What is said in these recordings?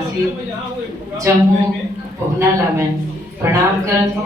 आसी जम्मू पहुनाला में प्रणाम करत हूँ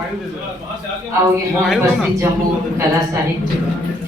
और यहाँ उपस्थित जम्मू कला साहित्य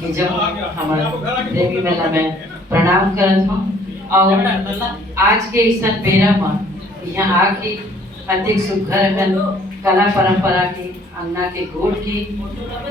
के जम्मू हमारे देवी मेला में प्रणाम करत हूँ और आज के इस बेरा में यहाँ आके अधिक सुघर कला परंपरा की अंगना के गोड़ की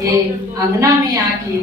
ये अंगना में आके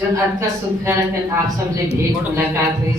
जो अtka सुघर आप सब ले भेंट मुलाकात हुई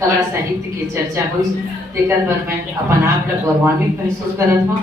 कला साहित्य की चर्चा हुई तेकर पर मैं अपन आप का गौरवान्वित महसूस करत हूँ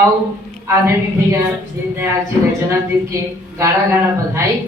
और आदरणीय भैया दीनदयाल जी के जन्मदिन के गाड़ा गाड़ा बधाई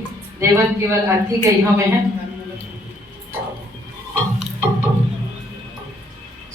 देवत केवल अति के में है।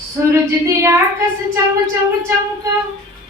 सूरज दिया कस चम चम चमका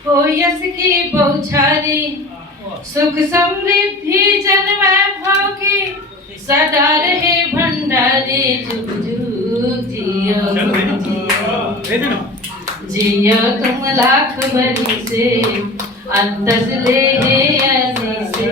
हो यस की बौछारी सुख समृद्धि जन्म भाव की सदा रहे भंडारी जुग जुग जियो तुम लाख बरी से अंतस ले से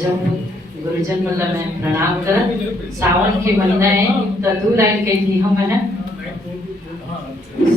जब गुरुजन मतलब मैं प्रणाम कर सावन के महीना है तो दो लाइन कही हम है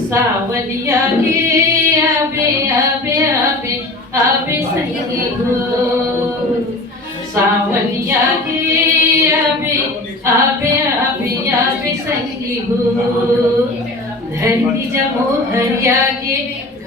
सावलिया के आबे आबे आबे आबे सही हो सावलिया के आबे आबे आबे आबे सही हो धरती जमो हरिया के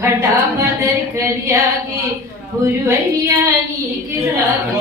घटा बदर करिया के पुरवैया नीक लागो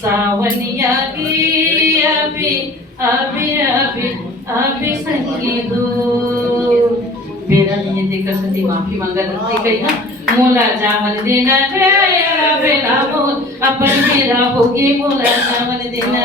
सावनिया के आबे आबे आबे आबे सही हो मेरा नहीं देखकर सती माफी मांगा रखती गई ना मोला जामन देना बेला मोल अपन मेरा होगी मोला जामन देना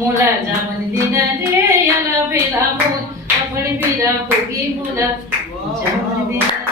मोला जामन देना रे याला बेला मोल अपन मेरा होगी मोला जामन देना।